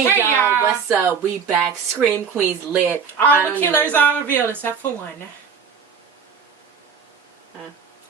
Hey y'all, what's up? We back. Scream Queens lit. All the killers are revealed except for one.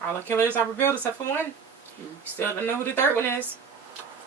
All the killers are revealed except for one. Still don't know who the third one is.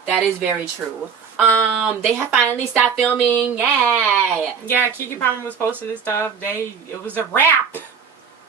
That is very true. They have finally stopped filming. Yay! Yeah, Keke Palmer was posting this stuff. It was a wrap.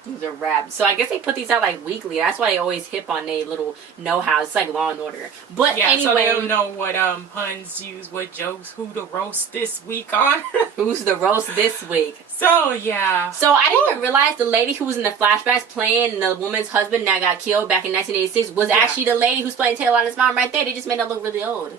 It was a wrap. So I guess they put these out like weekly. That's why they always hip on their little know-how. It's like Law and Order. But yeah, anyway, so they don't know what puns use, what jokes, who to roast this week on. Who's the roast this week? So yeah. So I didn't even realize the lady who was in the flashbacks playing the woman's husband that got killed back in 1986 was actually the lady who's playing Taylor Lautner's mom right there. They just made her look really old.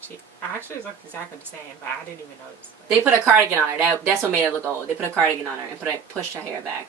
She actually looked exactly the same, but I didn't even notice. They put a cardigan on her. That's what made her look old. They put a cardigan on her and pushed her hair back.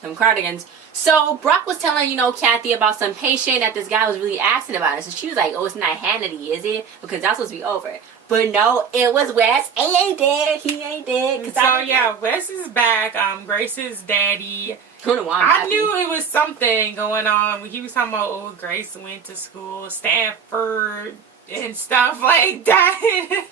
Some cardigans. So Brock was telling, Kathy about some patient that this guy was really asking about it. So she was like, oh, it's not Hannity, is it? Because that's supposed to be over. But no, it was Wes. He ain't dead. He ain't dead. So yeah, Wes is back. Grace's daddy. I knew it was something going on. He was talking about, oh, Grace went to school, Stanford, and stuff like that.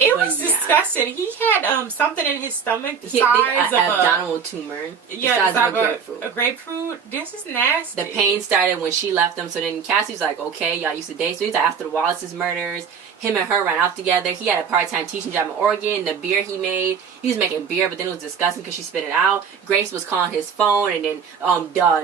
It was disgusting. He had something in his stomach the size of abdominal tumor. Yeah, the size of a grapefruit. This is nasty. The pain started when she left him. So then Cassie's like, okay, y'all used to date. So he's like, after the Wallace's murders, him and her ran out together. He had a part-time teaching job in Oregon. The beer he made, he was making beer, but then it was disgusting because she spit it out. Grace was calling his phone, and then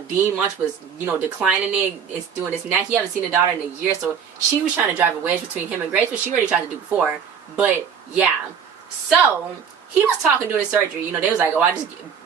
Dean Munch was, declining it. It's doing this and that. He haven't seen a daughter in a year, so she was trying to drive a wedge between him and Grace, which she already tried to do before. But yeah, so he was talking during the surgery. They was like,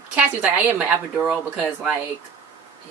Cassie was like, I gave him an epidural because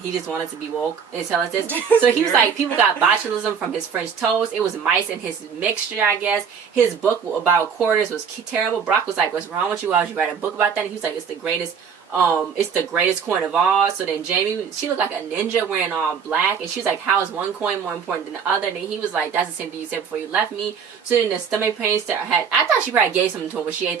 he just wanted to be woke and tell us this. So he was like, people got botulism from his French toast. It was mice in his mixture, I guess. His book about quarters was terrible. Brock was like, what's wrong with you? Why would you write a book about that? And he was like, it's the greatest coin of all. So then Jamie, she looked like a ninja wearing all black. And she was like, how is one coin more important than the other? And then he was like, that's the same thing you said before you left me. So then the stomach pain I thought she probably gave something to him when she ate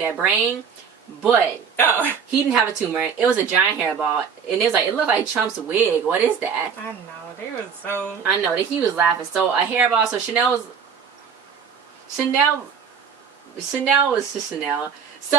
that brain. But he didn't have a tumor. It was a giant hairball. And it was like, it looked like Trump's wig. What is that? I know. They were so... I know. That he was laughing. So a hairball. So Chanel was just Chanel. So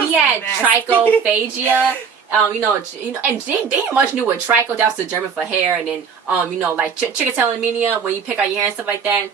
he had trichophagia. And they much knew what tricho, that was the German for hair. And then, like trichotillomania, when you pick out your hair and stuff like that.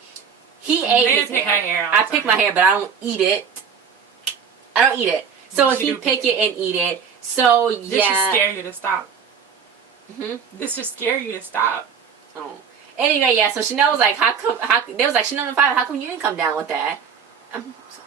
He ate his hair. I pick my hair, but I don't eat it. So he pick it and eat it. So, yeah. This should scare you to stop. This should scare you to stop. Oh. Anyway, yeah, so Chanel was like, they was like, Chanel and 5, how come you didn't come down with that?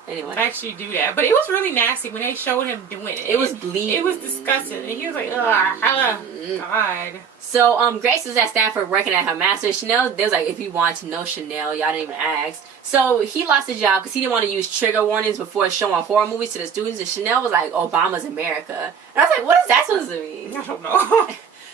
Anyway. Actually do that. But it was really nasty when they showed him doing it. It was bleeding. It was disgusting. And he was like, God. So, Grace was at Stanford working at her master's. Chanel, they was like, if you want to know Chanel, y'all didn't even ask. So, he lost his job because he didn't want to use trigger warnings before showing horror movies to the students. And Chanel was like, Obama's America. And I was like, what is that supposed to mean? I don't know.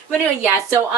But anyway, yeah, so,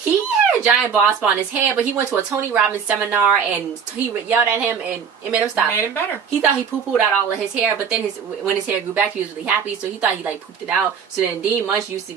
he had a giant bald spot on his head, but he went to a Tony Robbins seminar and he yelled at him and it made him stop. It made him better. He thought he poo-pooed out all of his hair, but then when his hair grew back, he was really happy, so he thought he pooped it out. So then Dean Munch she was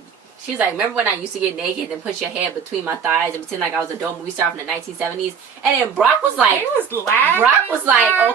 like, remember when I used to get naked and put your head between my thighs and pretend like I was a dope movie star from the 1970s? And then Brock was like,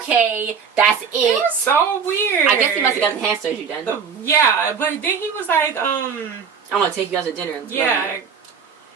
okay, that's it. It was so weird. I guess he must have got the hand surgery done. Yeah, but then he was like, I'm gonna take you out to dinner. Yeah.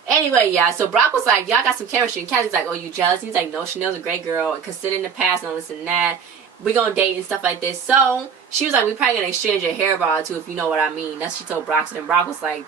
Anyway, yeah, so Brock was like, y'all got some chemistry. And Kathy's like, oh, you jealous? He's like, no, Chanel's a great girl. Consider the past and all this and that. We gonna date and stuff like this. So, she was like, we probably gonna exchange your hairball too, if you know what I mean. That's what she told Brock. So then Brock was like,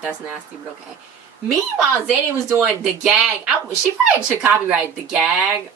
that's nasty, but okay. Meanwhile, Zadie was doing the gag. She probably should copyright the gag.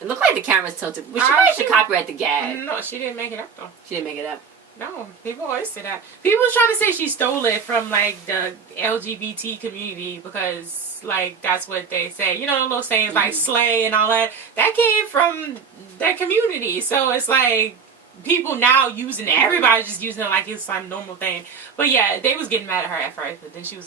It looked like the camera's tilted. But she probably should copyright the gag. No, she didn't make it up, though. She didn't make it up. No, people always say that. People was trying to say she stole it from, the LGBT community because, that's what they say. You know, little sayings like slay and all that. That came from that community. So it's like people now using it. Everybody's just using it like it's some normal thing. But yeah, they was getting mad at her at first. But then she was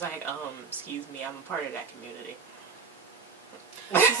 like, excuse me, I'm a part of that community.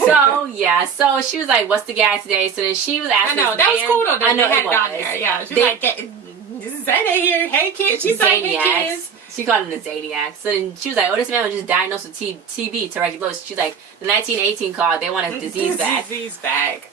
So, yeah. So, she was like, what's the gag today? So then she was asking I know. That was cool, though. I know they had it on there. Yeah. She was like... Zadie here, hey kids, she's like, hey kids. She called him the Zaniac. So then she was like, oh, this man was just diagnosed with TB, tuberculosis. She's like, the 1918 call, they want his disease back. Disease back.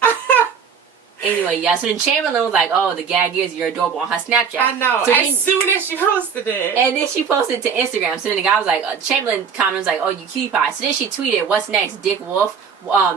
Anyway, yeah, so then Chamberlain was like, oh, the gag is you're adorable on her Snapchat. I know. So as soon as she posted it. And then she posted to Instagram. So then the guy was like, Chamberlain comment was like, oh, you cutie pie. So then she tweeted, what's next? Dick Wolf,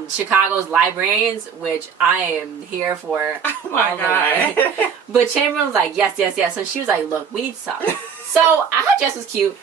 Chicago's librarians, which I am here for. Oh my God. But Chamberlain was like, yes, yes, yes. So she was like, look, we need to talk. So her dress was cute.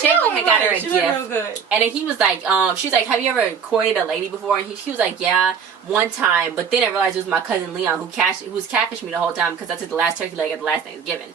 Chamberlain had got her a she gift. Real good. And then he was like, she was like, have you ever courted a lady before? And he was like, yeah, one time. But then I realized it was my cousin Leon who was catfishing me the whole time because I took the last turkey leg at the last Thanksgiving.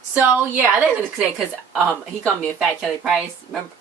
So, yeah, I think I was going to say because he called me a fat Kelly Price. Remember?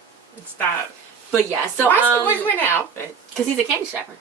Stop. But yeah, so. Why is he wearing an outfit? Because he's a candy strapper.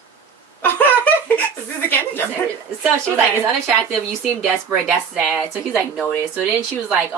This is a candy strapper. So she was like, it's unattractive. You seem desperate. That's sad. So he's like, noted. So then she was like,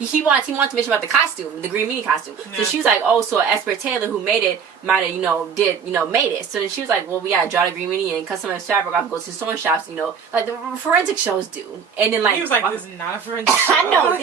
he wants to mention about the costume, the green mini costume. Yeah. So she was like, oh, so Esprit Taylor, who made it, might have, made it. So then she was like, well, we gotta draw the green mini and cut some of the fabric off and go to sewing shops, like the forensic shows do. And then he was like, this is not a forensic show. I know.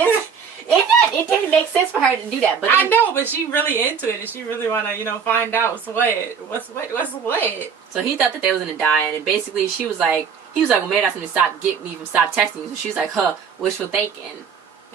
It didn't make sense for her to do that. But then, I know, but she really into it and she really wanna, find out what's what. So he thought that they was gonna die, and basically he was like, well, maybe that's gonna get me from stop texting you. So she was like, wishful thinking.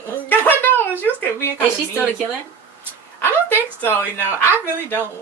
No, she was being kind Is she still the killer? I don't think so, I really don't.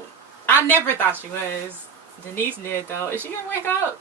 I never thought she was. Denise did, though. Is she gonna wake up?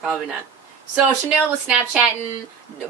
Probably not. So Chanel was Snapchatting,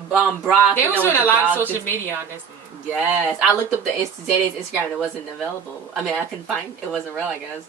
Brock. They was doing a lot of social media on this one. Yes. I looked up Zayda's Instagram and it wasn't available. I mean, I couldn't find it. It wasn't real, I guess.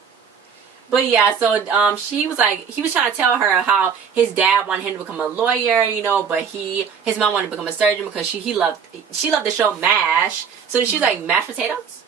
But yeah, so she was like, he was trying to tell her how his dad wanted him to become a lawyer, but his mom wanted to become a surgeon because she loved the show MASH. So she was like, mashed potatoes?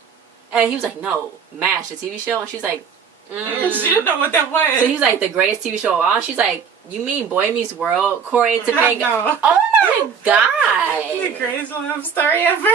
And he was like, no, MASH, the TV show? And she's like, She didn't know what that was. So he was like, the greatest TV show of all? She's like, you mean Boy Meets World? Corey and Topanga? Oh my God. The greatest love story ever.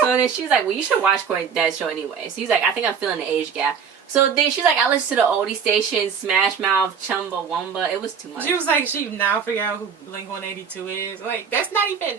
So then she's like, well, you should watch Corey's dad's show anyway. So he's like, I think I'm feeling the age gap. So then she's like, I listened to the oldie station, Smash Mouth, Chumbawamba. It was too much. She was like, she now figure out who Blink-182 is. Like, that's not even,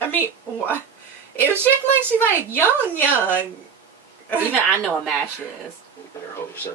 I mean, what? It was shit like she's like young. Even I know what MASH is. You better hope so.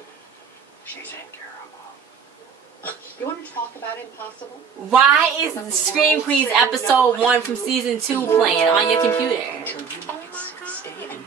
She's incurable. You want to talk about Impossible? Why is Scream Queens episode 1 from season 2 playing on your computer?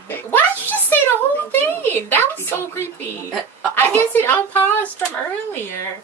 Why did you just say the whole thing? That was so creepy. I guess it unpaused from earlier.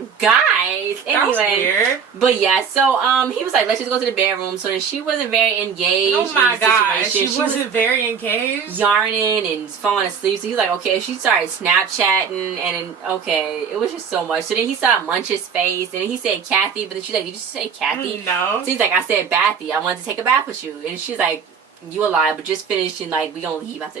Guys, anyway, weird. But yeah, so he was like, let's just go to the bedroom. So then she wasn't very engaged. Oh my God, she was wasn't very engaged, yarning and falling asleep. So he's like, okay. She started Snapchatting, and then okay, it was just so much. So then he saw Munch's face, and then he said Kathy, but then she's like, did you say Kathy? No. So he's like, I said Bathy. I wanted to take a bath with you, and she's like, you alive, but just finished, and like we gonna leave after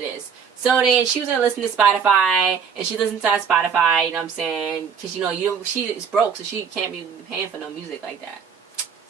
this. So then she was gonna listen to Spotify, and she listened to Spotify. You know what I'm saying? Because she is broke, so she can't be paying for no music like that.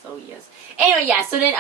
So yes. Anyway, yeah. So then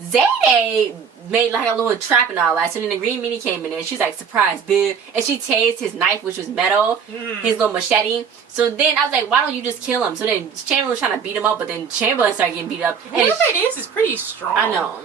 Zayday made like a little trap and all that. So then the green mini came in there. She's like, surprise, bitch. And she tased his knife, which was metal, his little machete. So then I was like, why don't you just kill him? So then Chamberlain was trying to beat him up, but then Chamberlain started getting beat up. Whoever it is pretty strong. I know.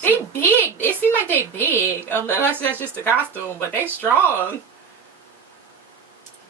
They big. It seems like they big. Unless that's just the costume, but they strong.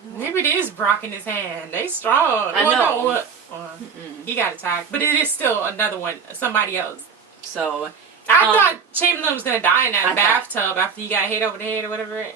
Maybe it is Brock in his hand. They strong. I know. He got attacked. But it is still another one. Somebody else. So I thought Chamberlain was gonna die in that bathtub after he got hit over the head or whatever.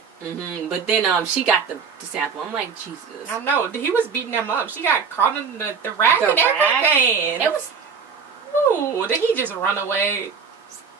But then she got the sample. I'm like, Jesus. I know. He was beating them up. She got caught in the rack and everything. It was. Ooh, did he just run away?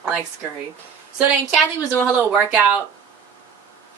Like scurry. So then Kathy was doing her little workout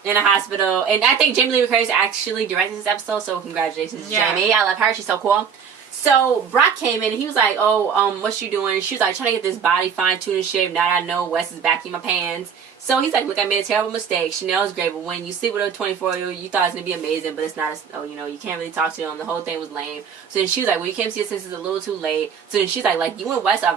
in a hospital, and I think Jamie Lee Curtis actually directed this episode, so congratulations to Jamie. I love her. She's so cool. So Brock came in and he was like, oh, what you doing? And she was like, trying to get this body fine-tuned and shape. Now that I know Wes is back in my pants. So he's like, look, I made a terrible mistake. Chanel's great, but when you sleep with a 24-year-old, you thought it was going to be amazing, but it's not, you can't really talk to them. The whole thing was lame. So then she was like, well, you came to your senses a little too late. So then she's like, you and Wes are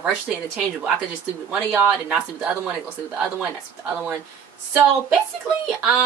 virtually interchangeable. I could just sleep with one of y'all, then not sleep with the other one, and go sleep with the other one, not sleep with the other one. So basically,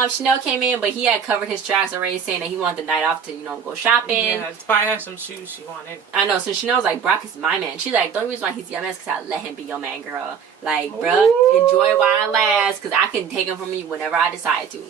Chanel came in, but he had covered his tracks already, saying that he wanted the night off to, go shopping. Yeah, to buy her some shoes she wanted. I know. So Chanel was like, Brock is my man. She's like, the only reason why he's your man is because I let him be your man, girl. Like, bruh, enjoy it while it lasts, because I can take him from you whenever I decide to.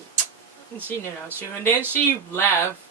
And she knew that was true. And then she left.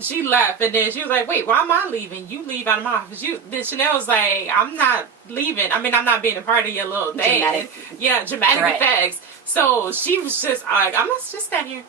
she left, and then she was like, wait, why am I leaving? You leave out of my office. Then Chanel was like, I'm not leaving. I mean, I'm not being a part of your little thing. Dramatic effects. So she was just like, I'm just stand here.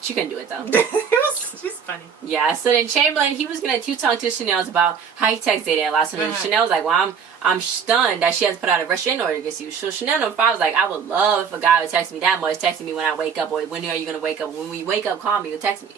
She couldn't do it though. She's funny. Yeah, so then Chamberlain, he was talking to Chanel's about how he texted Zayday a lot. So then Chanel was like, well, I'm stunned that she hasn't put out a restraining order against you. So Chanel on 5 was like, I would love if a guy would text me that much, texting me when I wake up, or when are you going to wake up? When we wake up, call me or text me.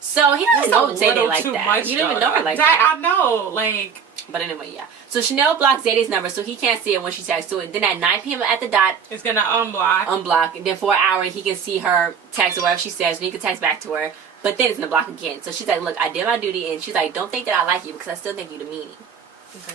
So he doesn't know Zayday like that. He didn't even know her like that. I know, like... But anyway, yeah. So Chanel blocked Zayday's number so he can't see it when she texts to it. Then at 9 p.m. at the dot, it's gonna unblock. And then for an hour, he can see her text or whatever she says, and he can text back to her. But then it's gonna block again. So she's like, look, I did my duty, and she's like, don't think that I like you because I still think you the meanie. Okay.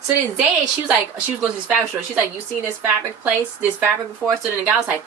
So then Zayday, she was going to this fabric store. She's like, you seen this fabric before? So then the guy was like,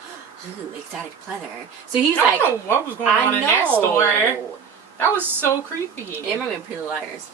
ooh, exotic pleather. So he's like, I don't know what was going on in that store. That was so creepy. It reminded me of Pretty Little Liars.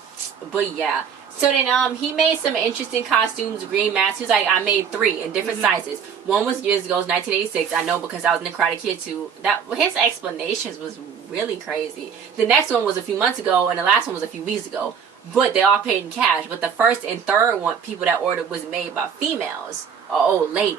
But yeah. So then he made some interesting costumes, green masks. He was like, I made 3 in different sizes. One was years ago, it was 1986. I know because I was in the Karate Kid too. His explanations was really crazy. The next one was a few months ago, and the last one was a few weeks ago. But they all paid in cash. But the first and third one, people that ordered, was made by females, or old lady.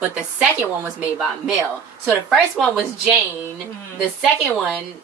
But the second one was made by a male. So the first one was Jane. The second one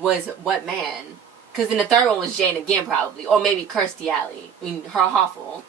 was what man? Because then the third one was Jane again, probably. Or maybe Kirstie Alley. I mean, her Hoffel.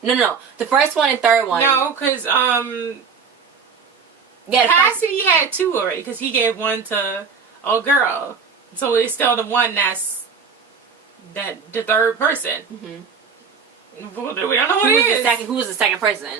No. The first one and third one. No, because, Cassidy had 2 already. Because he gave one to a girl. So it's still the one that's the third person. We don't know who it is. Who was the second person?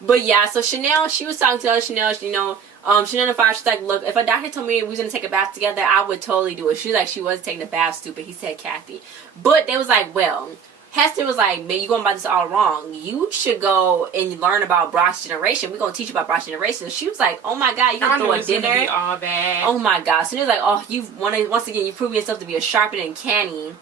But yeah, so Chanel, she was talking to other Chanel, Chanel and Fire, she's like, look, if a doctor told me we was going to take a bath together, I would totally do it. She was like, she wasn't taking a bath, stupid. He said, Kathy. But they was like, well, Hester was like, man, you going about this all wrong. You should go and learn about Brock's generation. We're going to teach you about Brock's generation. She was like, oh my God, you going to throw a dinner? Be all bad. Oh my God. So they was like, oh, once again, you proved yourself to be a sharper than canny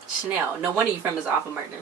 Chanel. No wonder your friend was off of murder.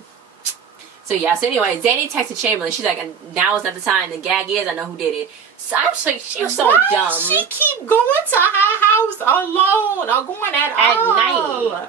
So yeah, so anyway, Zayday texted Chamberlain. She's like, now is not the time. The gag is, I know who did it. So I'm just like, she was so dumb. Why does she keep going to her house alone or going at night?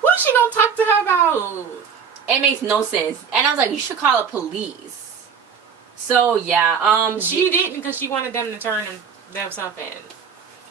What is she gonna talk to her about? It makes no sense. And I was like, you should call the police. So yeah, she didn't because she wanted them to turn themselves in.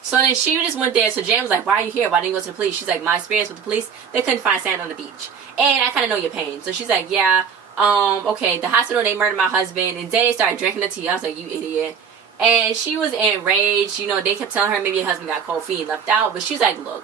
So then she just went there. So Jane was like, why are you here? Why didn't you go to the police? She's like, my experience with the police, they couldn't find sand on the beach. And I kind of know your pain. So she's like, yeah, okay, the hospital, they murdered my husband. And Zayday started drinking the tea. I was like, you idiot. And she was enraged. They kept telling her maybe her husband got cold feet and left out. But she's like, look,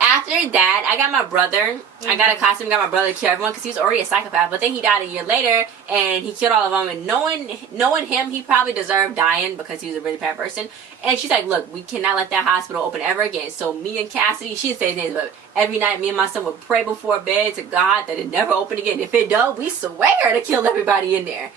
after that, I got my brother. I got a costume, got my brother to kill everyone because he was already a psychopath. But then he died a year later, and he killed all of them. And knowing him, he probably deserved dying because he was a really bad person. And she's like, look, we cannot let that hospital open ever again. So me and Cassidy, she didn't say his name, but every night me and my son would pray before bed to God that it never open again. If it does, we swear to kill everybody in there.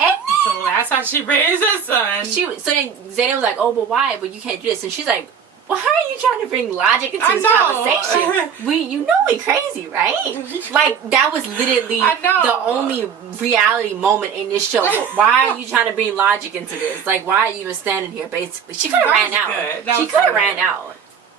And so that's how she raised her son. So then Zayday was like, oh, but why? But you can't do this. And she's like, well, how are you trying to bring logic into this conversation? We crazy, right? Like, that was literally the only reality moment in this show. Why are you trying to bring logic into this? Like, why are you even standing here, basically? She could have ran out. She could have ran out.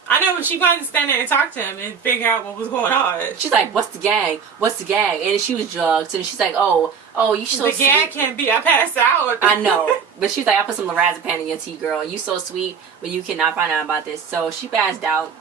I know, but she wanted to stand there and talk to him and figure out what was going on. She's like, what's the gag? What's the gag? And she was drugged. And she's like, oh, you so sweet. The gag can't be, I passed out. I know. But she's like, I put some lorazepam in your tea, girl. You so sweet, but you cannot find out about this. So she passed out.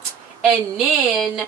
And then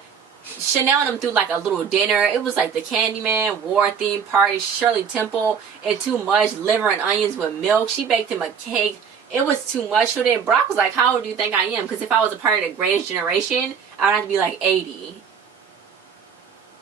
Chanel and them threw like a little dinner. It was like the Candyman war theme party, Shirley Temple, and too much liver and onions with milk. She baked him a cake. It was too much. So then Brock was like, how old do you think I am? Because if I was a part of the greatest generation, I would have to be like 80.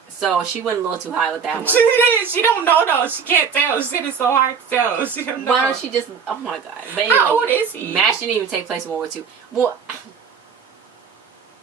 So she went a little too high with that one. She don't know though. She can't tell. She said it's so hard to tell. She don't know. Why don't she just, oh my God. But anyway, how old is he? MASH didn't even take place in World War II. Well,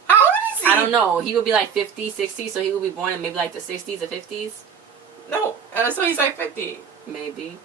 how old is he? I don't know. He would be like 50, 60, so he would be born in maybe like the 60s or 50s. No. So he's like 50. Maybe.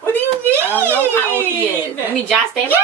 What do you mean? I don't know how old he is. You mean Josh Stamos? Yeah.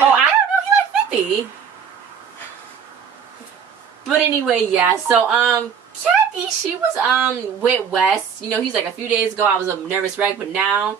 Oh, I don't know. He like 50. But anyway, yeah. So, Kathy, she was with Wes. He's like, a few days ago I was a nervous wreck, but now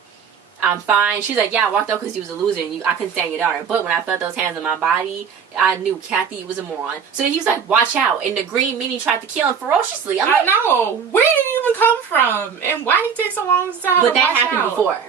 I'm fine. She's like, yeah, I walked out because you was a loser and I couldn't stand your daughter. But when I felt those hands on my body, I knew Kathy was a moron. So then he was like, watch out. And the green meanie tried to kill him ferociously. I'm I like, know. Where did he even come from? And why did he take so long to tell her but to that watch happened out? before.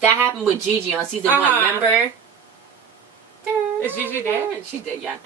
That happened with Gigi on season 1, remember? Is Gigi dead? She did, yeah.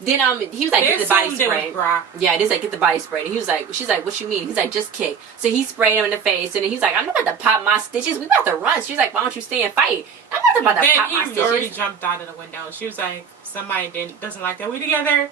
Then he was like, get the body spray. Yeah, this like get the body spray. And he was like, she's like, what you mean? He's like, just kick. So he sprayed him in the face, and then he's like, I'm not about to pop my stitches. We about to run. She's like, why don't you stay and fight? I'm not about to pop my stitches. Then he already jumped out of the window. She was like, somebody doesn't like that we together.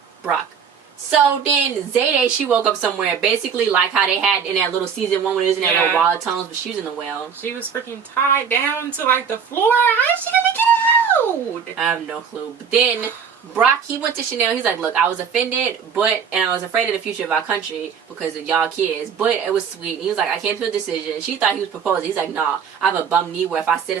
Brock. So then Zayday, she woke up somewhere, basically like how they had in that little season 1 when it was in that little wall of tunnels, but she was in the well. She was freaking tied down to like the floor. How's she gonna get out? I have no clue. But then Brock, he went to Chanel. He's like, look, I was offended, and I was afraid of the future of our country because of y'all kids, but it was sweet. He was like, I came to a decision. She thought he was proposing. He's like, nah, I have a bum knee where if I sit a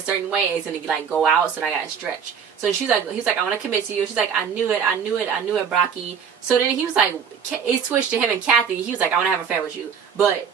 certain way, it's gonna like go out, so I gotta stretch. So he's like, I want to commit to you. She's like, I knew it, Brocky. So then he was like, it switched to him and Kathy. He was like, I want to have an affair with you, but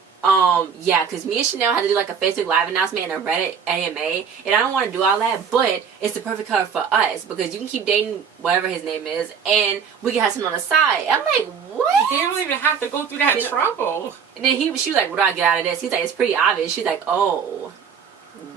yeah, because me and Chanel had to do like a Facebook Live announcement and a Reddit AMA, and I don't want to do all that, but it's the perfect cover for us because you can keep dating whatever his name is, and we can have something on the side. I'm like, what? They don't even have to go through that trouble. And then she was like, what do I get out of this? He's like, it's pretty obvious. She's like, oh,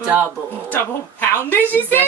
double pounded, she said.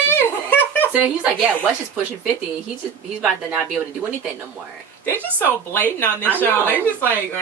So he's like, yeah, Wes is pushing 50. He's about to not be able to do anything no more. They're just so blatant on this show. They're just like.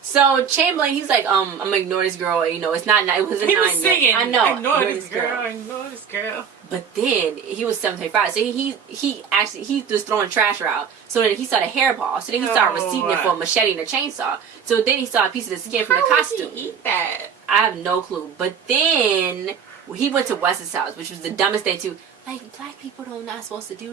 So Chamberlain, he's like, I'm gonna ignore this girl. You know, it's not. It wasn't. He was singing. I know. Ignore this girl. Ignore this girl. But then he was 725. So he was throwing trash around. So then he saw the hairball. So then he started receiving it for a machete and a chainsaw. So then he saw a piece of the skin from the costume. How would he eat that? I have no clue. But then he went to Wes's house, which was the dumbest thing too. Like, black people are not supposed to do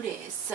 this.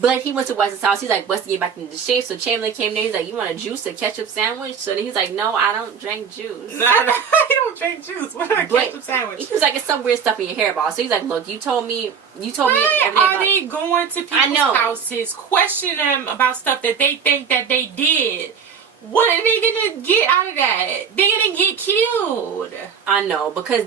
But he went to Wes's house. He's like, Wes to get back into shape. So Chamberlain came there. He's like, you want a juice or ketchup sandwich? So then he's like, no, I don't drink juice. No, I don't drink juice. What a ketchup sandwich? He was like, it's some weird stuff in your hairball. So he's like, look, you told me everything are they going to people's houses, questioning them about stuff that they think that they did? What are they gonna get out of that? They're gonna get killed. I know, because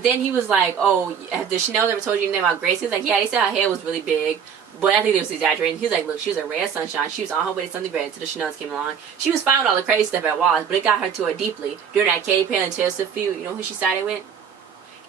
then he was like, oh, have the Chanel's ever told you anything about Grace? He was like, yeah, they said her hair was really big. But I think they was exaggerating. He's like, look, she was a ray of sunshine. She was on her way to Sunday grade until the Chanel's came along. She was fine with all the crazy stuff at Wallace, but it got her to her deeply. During that Katy Perry and Taylor Swift feud, you know who she sided with?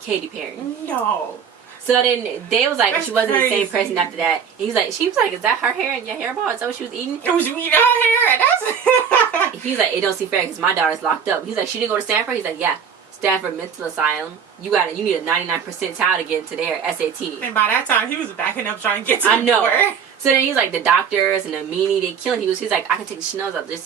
Katy Perry. No. So then they was like, she wasn't the same person after that. And she was like, is that her hair and your hairball? Is that what she was eating? It was you eating her hair? That's He's like, it don't seem fair because my daughter's locked up. He's like, she didn't go to Stanford? He's like, yeah. Stanford Mental Asylum. You need a 99 percentile to get into their SAT. And by that time, he was backing up trying to get to the door. So then he's like, the doctors and the meanie, they killing. He's like, I can take the Chanel's up just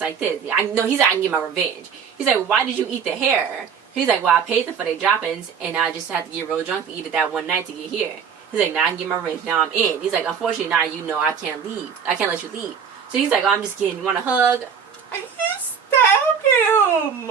like this. He's like, I can get my revenge. He's like, why did you eat the hair? He's like, well, I paid them for their droppings, and I just had to get real drunk to eat it that one night to get here. He's like, now I can get my revenge. Now I'm in. He's like, unfortunately, now you know I can't leave. I can't let you leave. So he's like, oh, I'm just kidding. You want a hug? I stabbed him.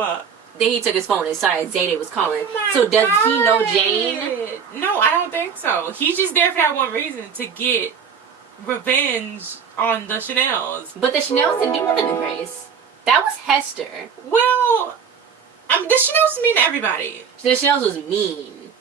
Then he took his phone and saw that Zayday was calling. Oh so does God. he know Jane? No, I don't think so. He's just there for that one reason, to get revenge on the Chanel's. But the Chanel's didn't do nothing to Grace. That was Hester. Well, the Chanel's mean to everybody. The Chanel's was mean.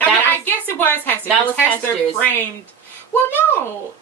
I guess it was Hester. That was Hester Hester's. framed. Well, no.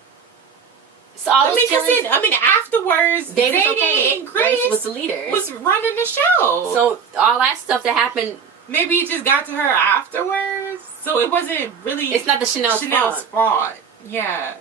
So all afterwards, Zayday and Grace was the leader. Was running the show. So all that stuff that happened. Maybe it just got to her afterwards. So it wasn't really. It's not the Chanel's fault. Yeah.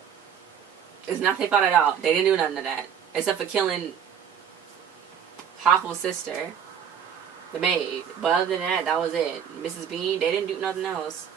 It's not their fault at all. They didn't do none of that except for killing Hoffel's sister, the maid. But other than that, that was it. Mrs. Bean, they didn't do nothing else.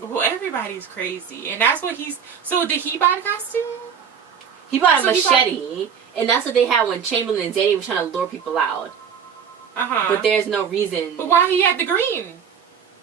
Well, everybody's crazy, and that's what he's. So did he buy the costume? He bought a machete, and that's what they had when Chamberlain and Zayday were trying to lure people out. But there's no reason. But why he had the green?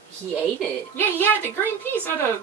He ate it. Yeah, he had the green piece of the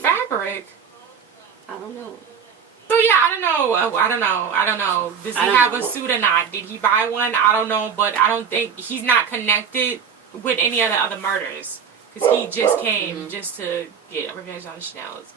fabric. I don't know. So yeah, I don't know. Does he have a suit or not? Did he buy one? I don't know, but I don't think he's not connected with any of the other murders. Because he just came just to get revenge on the Chanel's.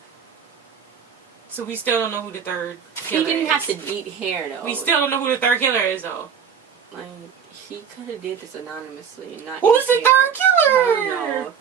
So we still don't know who the third killer is. He didn't have to eat hair, though. We still don't know who the third killer is, though. Like, he could have did this anonymously. Not Who's the third killer? I don't know.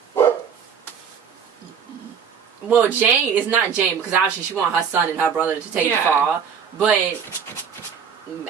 Well, Jane is not Jane because obviously she want her son and her brother to take the fall. But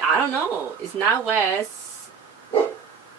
I don't know. It's not Wes.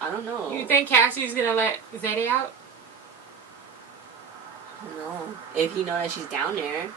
I don't know. You think Cassie's gonna let Zeddy out? I don't know. If he know that she's down there.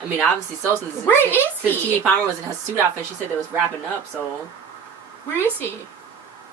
I mean, obviously, so since Keke Palmer was in her suit outfit, she said it was wrapping up. So where is he?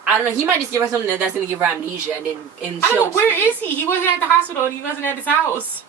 I don't know. He might just give her something that's gonna give her amnesia, and then I don't know. Where is he? He wasn't at the hospital, and he wasn't at his house.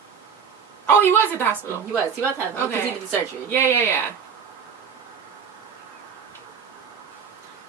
Oh, he was at the hospital. He was. He was at the hospital because he did the surgery. Yeah.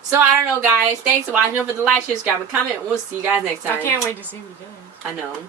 So I don't know, guys. Thanks for watching. Don't forget to like, share, subscribe, and comment. We'll see you guys next time. I can't wait to see what he does. I know.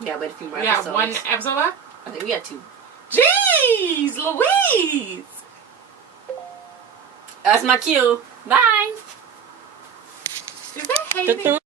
Yeah, but a few more we episodes. We got one episode left? I think we got 2. Jeez Louise! That's my cue. Bye. Is that Haley?